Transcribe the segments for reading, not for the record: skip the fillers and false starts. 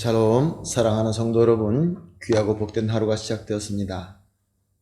샬롬, 사랑하는 성도 여러분, 귀하고 복된 하루가 시작되었습니다.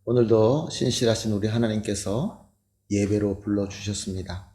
오늘도 신실하신 우리 하나님께서 예배로 불러주셨습니다.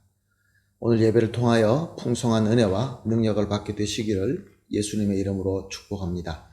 오늘 예배를 통하여 풍성한 은혜와 능력을 받게 되시기를 예수님의 이름으로 축복합니다.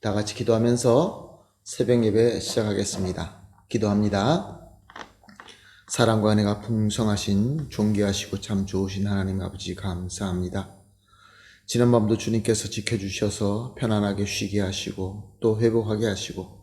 다 같이 기도하면서 새벽 예배 시작하겠습니다. 기도합니다. 사랑과 은혜가 풍성하신 존귀하시고 참 좋으신 하나님 아버지 감사합니다. 지난밤도 주님께서 지켜주셔서 편안하게 쉬게 하시고 또 회복하게 하시고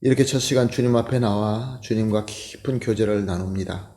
이렇게 첫 시간 주님 앞에 나와 주님과 깊은 교제를 나눕니다.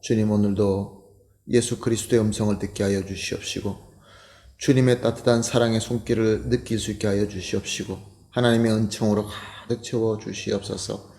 주님, 오늘도 예수 그리스도의 음성을 듣게 하여 주시옵시고 주님의 따뜻한 사랑의 손길을 느낄 수 있게 하여 주시옵시고 하나님의 은총으로 가득 채워 주시옵소서.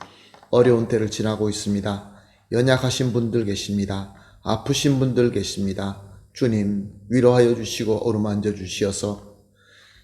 어려운 때를 지나고 있습니다. 연약하신 분들 계십니다. 아프신 분들 계십니다. 주님, 위로하여 주시고 어루만져 주시어서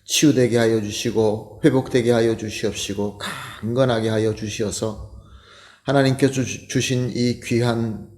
치유되게 하여 주시고 회복되게 하여 주시옵시고 강건하게 하여 주시어서 하나님께서 주신 이 귀한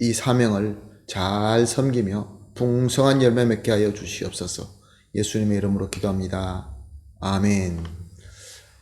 이 사명을 잘 섬기며 풍성한 열매 맺게 하여 주시옵소서. 예수님의 이름으로 기도합니다. 아멘.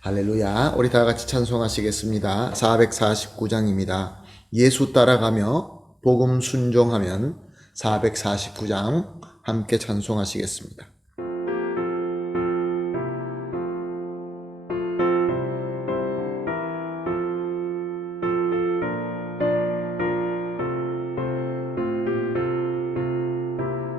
할렐루야. 우리 다 같이 찬송하시겠습니다. 449장입니다. 예수 따라가며 복음 순종하면 449장 함께 찬송하시겠습니다.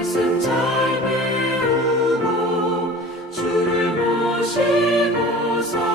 말씀 잘 배우고 주를 모시고서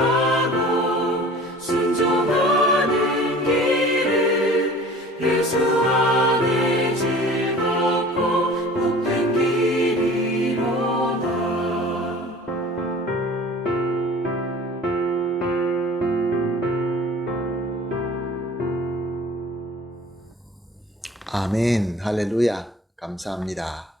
아멘. 할렐루야. 감사합니다.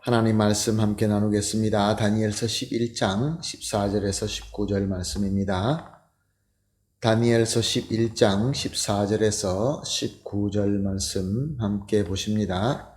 하나님 말씀 함께 나누겠습니다. 다니엘서 11장 14절에서 19절 말씀입니다. 다니엘서 11장 14절에서 19절 말씀 함께 보십니다.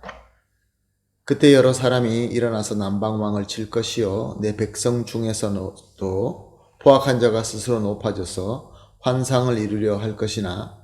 그때 여러 사람이 일어나서 남방왕을 칠 것이요 내 백성 중에서도 포악한 자가 스스로 높아져서 환상을 이루려 할 것이나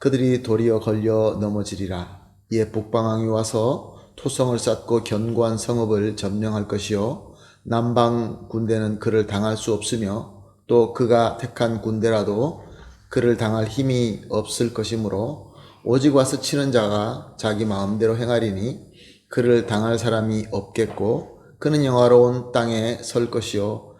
그들이 도리어 걸려 넘어지리라. 이에 북방왕이 와서 토성을 쌓고 견고한 성읍을 점령할 것이요 남방 군대는 그를 당할 수 없으며 또 그가 택한 군대라도 그를 당할 힘이 없을 것이므로 오직 와서 치는 자가 자기 마음대로 행하리니 그를 당할 사람이 없겠고 그는 영화로운 땅에 설 것이요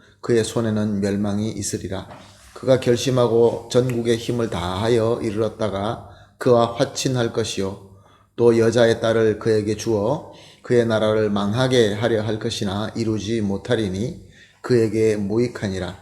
그의 손에는 멸망이 있으리라. 그가 결심하고 전국의 힘을 다하여 이르렀다가 그와 화친할 것이요 또 여자의 딸을 그에게 주어 그의 나라를 망하게 하려 할 것이나 이루지 못하리니 그에게 무익하니라.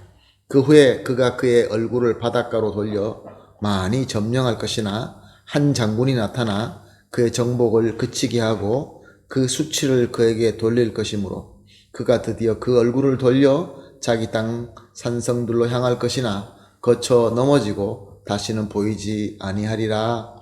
그 후에 그가 그의 얼굴을 바닷가로 돌려 많이 점령할 것이나 한 장군이 나타나 그의 정복을 그치게 하고 그 수치를 그에게 돌릴 것이므로 그가 드디어 그 얼굴을 돌려 자기 땅 산성들로 향할 것이나 거쳐 넘어지고 다시는 보이지 아니하리라.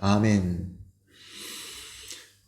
아멘.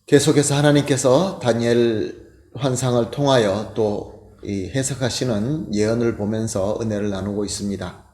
계속해서 하나님께서 다니엘 환상을 통하여 또 해석하시는 예언을 보면서 은혜를 나누고 있습니다.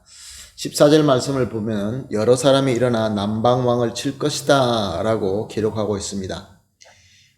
14절 말씀을 보면 여러 사람이 일어나 남방왕을 칠 것이다 라고 기록하고 있습니다.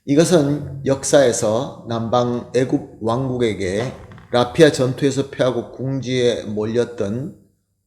이것은 역사에서 남방 애굽 왕국에게 라피아 전투에서 패하고 궁지에 몰렸던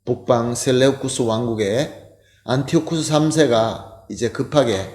북방 셀레우쿠스 왕국의 안티오쿠스 3세가 이제 급하게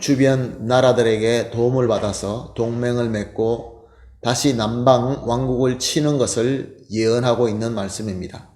주변 나라들에게 도움을 받아서 동맹을 맺고 다시 남방 왕국을 치는 것을 예언하고 있는 말씀입니다.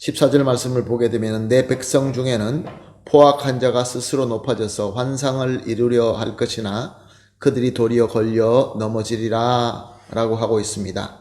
14절 말씀을 보게 되면 내 백성 중에는 포악한 자가 스스로 높아져서 환상을 이루려 할 것이나 그들이 도리어 걸려 넘어지리라 라고 하고 있습니다.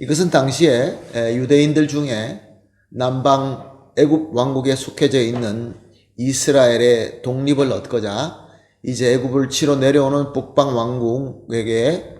이것은 당시에 유대인들 중에 남방 애굽 왕국에 속해져 있는 이스라엘의 독립을 얻고자 이제 애굽을 치러 내려오는 북방 왕국에게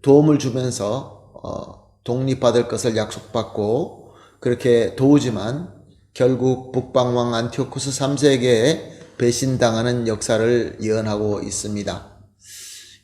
도움을 주면서 독립받을 것을 약속받고 그렇게 도우지만 결국 북방 왕 안티오쿠스 3세에게 배신당하는 역사를 예언하고 있습니다.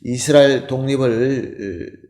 이스라엘 독립을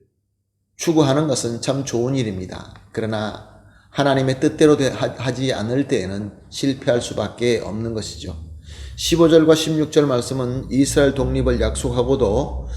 추구하는 것은 참 좋은 일입니다. 그러나 하나님의 뜻대로 하지 않을 때에는 실패할 수밖에 없는 것이죠. 15절과 16절 말씀은 이스라엘 독립을 약속하고도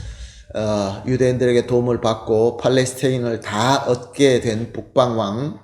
유대인들에게 도움을 받고 팔레스타인을 다 얻게 된 북방왕은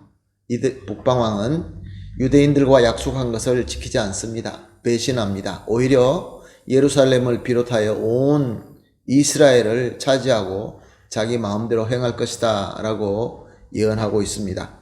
유대인들과 약속한 것을 지키지 않습니다. 배신합니다. 오히려 예루살렘을 비롯하여 온 이스라엘을 차지하고 자기 마음대로 행할 것이다 라고 예언하고 있습니다.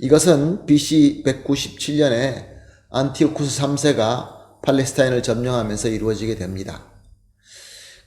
이것은 BC 197년에 안티오쿠스 3세가 팔레스타인을 점령하면서 이루어지게 됩니다.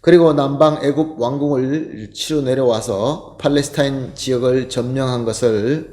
그리고 남방 애굽 왕국을 치러 내려와서 팔레스타인 지역을 점령한 것을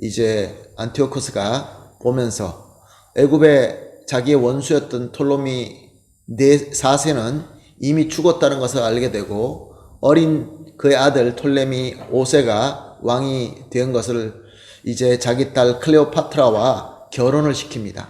이제 안티오쿠스가 보면서 애굽의 자기의 원수였던 톨로미 4세는 이미 죽었다는 것을 알게 되고 어린 그의 아들 톨레미 5세가 왕이 된 것을 이제 자기 딸 클레오파트라와 결혼을 시킵니다.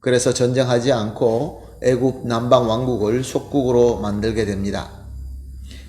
그래서 전쟁하지 않고 애굽 남방 왕국을 속국으로 만들게 됩니다.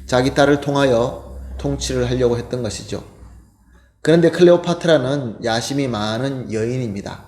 자기 딸을 통하여 통치를 하려고 했던 것이죠. 그런데 클레오파트라는 야심이 많은 여인입니다.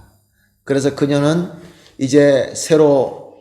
그래서 그녀는 이제 새로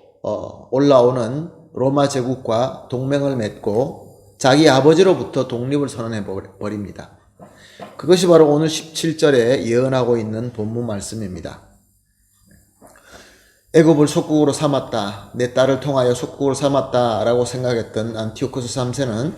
올라오는 로마 제국과 동맹을 맺고 자기 아버지로부터 독립을 선언해 버립니다. 그것이 바로 오늘 17절에 예언하고 있는 본문 말씀입니다. 애굽을 속국으로 삼았다. 내 딸을 통하여 속국으로 삼았다 라고 생각했던 안티오쿠스 3세는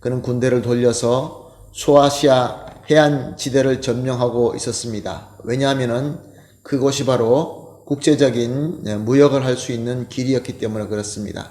그는 군대를 돌려서 소아시아 해안 지대를 점령하고 있었습니다. 왜냐하면 그곳이 바로 국제적인 무역을 할 수 있는 길이었기 때문에 그렇습니다.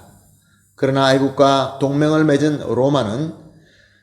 그러나 애굽과 동맹을 맺은 로마는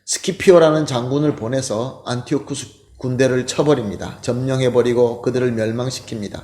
스키피오라는 장군을 보내서 안티오쿠스 군대를 쳐버립니다. 점령해버리고 그들을 멸망시킵니다.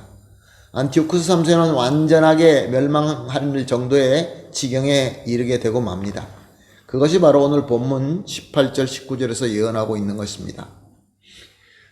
안티오쿠스 3세는 완전하게 멸망할 정도의 지경에 이르게 되고 맙니다. 그것이 바로 오늘 본문 18절 19절에서 예언하고 있는 것입니다.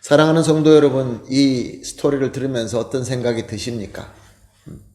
사랑하는 성도 여러분, 이 스토리를 들으면서 어떤 생각이 드십니까?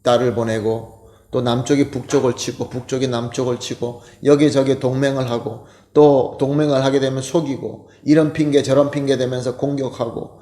딸을 보내고 또 남쪽이 북쪽을 치고 북쪽이 남쪽을 치고 여기저기 동맹을 하고 또 동맹을 하게 되면 속이고 이런 핑계 저런 핑계 대면서 공격하고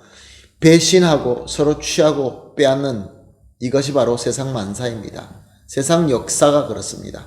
배신하고 서로 취하고 빼앗는 이것이 바로 세상 만사입니다. 세상 역사가 그렇습니다.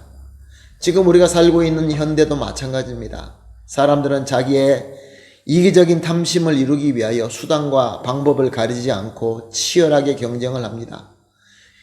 지금 우리가 살고 있는 현대도 마찬가지입니다. 사람들은 자기의 이기적인 탐심을 이루기 위하여 수단과 방법을 가리지 않고 치열하게 경쟁을 합니다.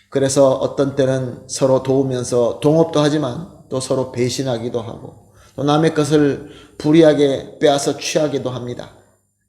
그래서 어떤 때는 서로 도우면서 동업도 하지만 또 서로 배신하기도 하고 또 남의 것을 불의하게 빼앗아 취하기도 합니다.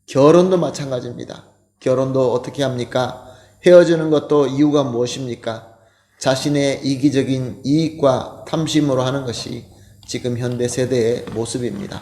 결혼도 마찬가지입니다. 결혼도 어떻게 합니까? 헤어지는 것도 이유가 무엇입니까? 자신의 이기적인 이익과 탐심으로 하는 것이 지금 현대 세대의 모습입니다.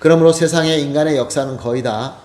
그러므로 세상의 인간의 역사는 거의 다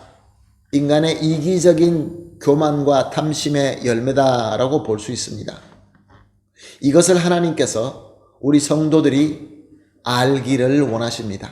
인간의 이기적인 교만과 탐심의 열매다라고 볼 수 있습니다. 이것을 하나님께서 우리 성도들이 알기를 원하십니다.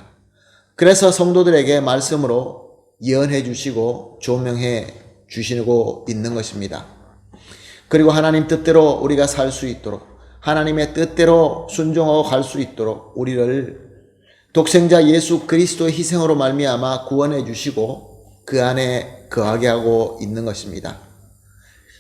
그래서 성도들에게 말씀으로 예언해 주시고 조명해 주시고 있는 것입니다. 그리고 하나님 뜻대로 우리가 살 수 있도록 하나님의 뜻대로 순종하고 갈 수 있도록 우리를 독생자 예수 그리스도의 희생으로 말미암아 구원해 주시고 그 안에 거하게 하고 있는 것입니다.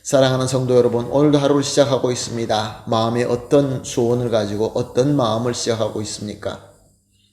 사랑하는 성도 여러분, 오늘도 하루를 시작하고 있습니다. 마음에 어떤 소원을 가지고 어떤 마음을 시작하고 있습니까?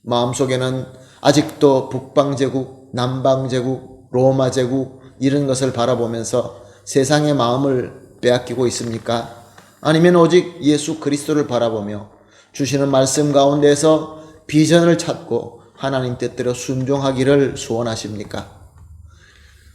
마음속에는 아직도 북방제국, 남방제국, 로마제국 이런 것을 바라보면서 세상의 마음을 빼앗기고 있습니까? 아니면 오직 예수 그리스도를 바라보며 주시는 말씀 가운데에서 비전을 찾고 하나님 뜻대로 순종하기를 소원하십니까?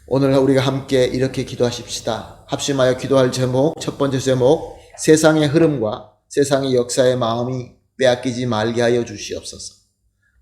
오늘 우리가 함께 이렇게 기도하십시다. 합심하여 기도할 제목, 첫 번째 제목, 세상의 흐름과 세상의 역사의 마음이 빼앗기지 말게 하여 주시옵소서.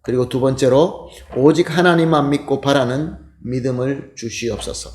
그리고 두 번째로 오직 하나님만 믿고 바라는 믿음을 주시옵소서.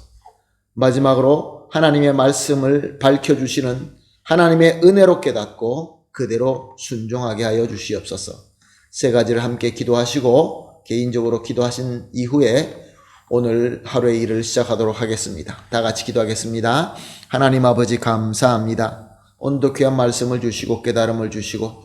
마지막으로 하나님의 말씀을 밝혀주시는 하나님의 은혜로 깨닫고 그대로 순종하게 하여 주시옵소서. 세 가지를 함께 기도하시고 개인적으로 기도하신 이후에 오늘 하루의 일을 시작하도록 하겠습니다. 다 같이 기도하겠습니다. 하나님 아버지 감사합니다. 오늘도 귀한 말씀을 주시고 깨달음을 주시고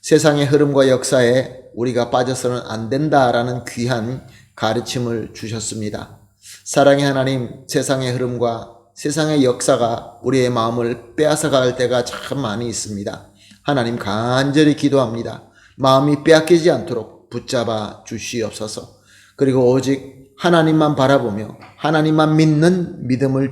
세상의 흐름과 역사에 우리가 빠져서는 안 된다라는 귀한 가르침을 주셨습니다. 사랑의 하나님, 세상의 흐름과 세상의 역사가 우리의 마음을 빼앗아갈 때가 참 많이 있습니다. 하나님 간절히 기도합니다. 마음이 빼앗기지 않도록 붙잡아 주시옵소서. 그리고 오직 하나님만 바라보며 하나님만 믿는 믿음을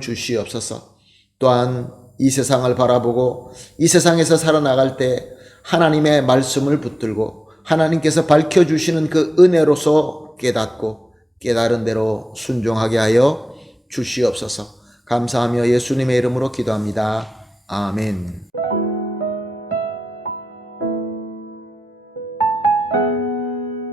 주시옵소서. 또한 이 세상을 바라보고 이 세상에서 살아나갈 때 하나님의 말씀을 붙들고 하나님께서 밝혀주시는 그 은혜로서 깨닫고 깨달은 대로 순종하게 하여 주시옵소서. 감사하며 예수님의 이름으로 기도합니다. 아멘.